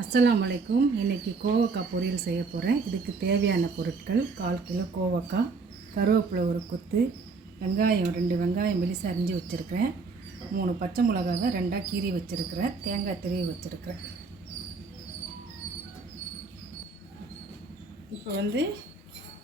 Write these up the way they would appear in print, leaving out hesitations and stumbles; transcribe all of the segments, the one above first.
அஸ்ஸலாமு அலைக்கும். இன்றைக்கி கோவக்காய் பொரியல் செய்ய போகிறேன். இதுக்கு தேவையான பொருட்கள் 1/4 கிலோ கோவக்காய், கருவேப்பிலை ஒரு கொத்து, வெங்காயம் 2 வெங்காயம் மெலிசா அரிஞ்சு வச்சுருக்கிறேன், 3 பச்சை மிளகாவை 2ஆக கீறி வச்சுருக்கிறேன், தேங்காய் திருவி வச்சுருக்கிறேன். இப்போ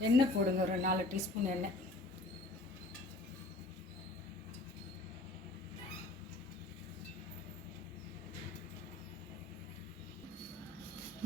எண்ணெய் போடுங்க, ஒரு 4 டீஸ்பூன் எண்ணெய்.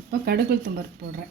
இப்போ கடுகு உளுத்தம் பருப்பு போடுறேன்.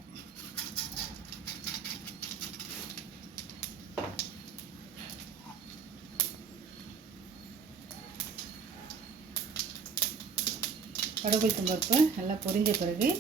கடுகு உளுத்தம் பருப்பு நல்லா பொரிஞ்ச பிறகு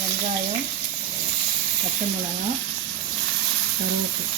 வெங்காயம், பச்சை மிளகாய், கருவேப்பிலை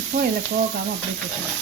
இப்போ இதில் கோவக்காவை அப்படியே போட்டுக்கலாம்.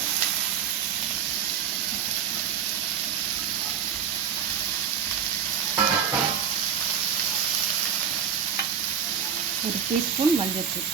ஒரு டீஸ்பூன் மஞ்சள்தூள்,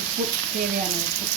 உப்பு தேவையான உப்பு,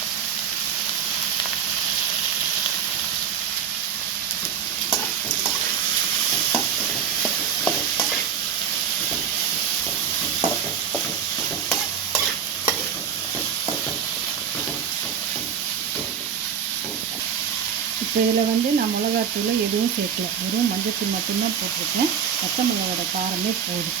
இப்போ இதில் நான் மிளகாத்தூள் எதுவும் சேர்க்கல, வெறும் மஞ்சத்தூள் மட்டும்தான் போட்டிருக்கேன். பச்சை மிளகாயோட காரமே போதும்.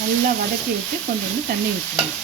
நல்லா வதக்கி விட்டு கொஞ்சம் தண்ணி விட்டுருங்க.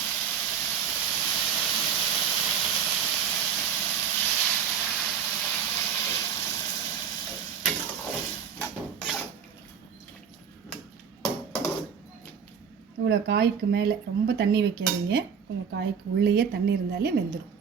இவ்வளோ காய்க்கு மேலே ரொம்ப தண்ணி வைக்காதீங்க, கொஞ்சம் காய்க்கு உள்ளேயே தண்ணி இருந்தாலே வெந்துடும்.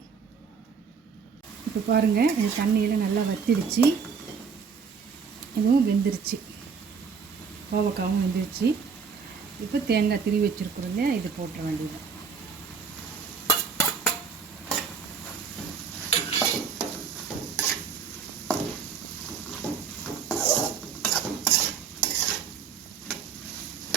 இப்போ பாருங்கள், இந்த தண்ணியில் நல்லா வத்திடுச்சு, இதுவும் வெந்துருச்சு, கோவக்காவும் வெந்துருச்சு. இப்போ தேங்காய் திருவி வச்சுருக்குறோம் இல்லையா, இது போட்டுற வேண்டியது.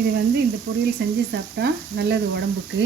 இது இந்த பொரியல் செஞ்சு சாப்பிட்டா நல்லது உடம்புக்கு.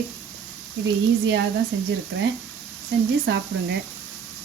இது ஈஸியாக தான் செஞ்சுருக்கிறேன், செஞ்சு சாப்பிடுங்க.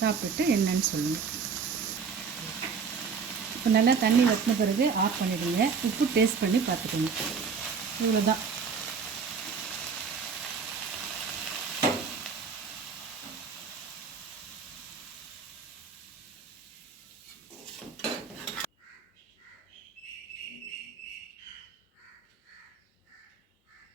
சாப்பிட்டு என்னன்னு சொல்லுங்கள். இப்போ நல்லா தண்ணி வற்றின பிறகு ஆஃப் பண்ணிவிடுங்க. உப்பு டேஸ்ட் பண்ணி பார்த்துக்கோங்க. இவ்வளோதான்.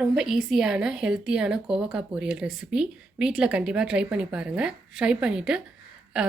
ரொம்ப ஈஸியான ஹெல்த்தியான கோவக்காய் பொரியல் ரெசிபி வீட்டில் கண்டிப்பாக ட்ரை பண்ணி பாருங்கள். ட்ரை பண்ணிவிட்டு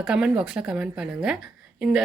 கமெண்ட் பாக்ஸில் கமெண்ட் பண்ணுங்கள். இந்த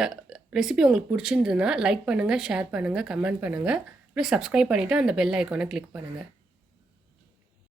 ரெசிபி உங்களுக்கு பிடிச்சிருந்ததுன்னா லைக் பண்ணுங்கள், ஷேர் பண்ணுங்கள், கமெண்ட் பண்ணுங்கள். அப்புறம் சப்ஸ்கிரைப் பண்ணிவிட்டு அந்த பெல் ஐக்கானை கிளிக் பண்ணுங்கள்.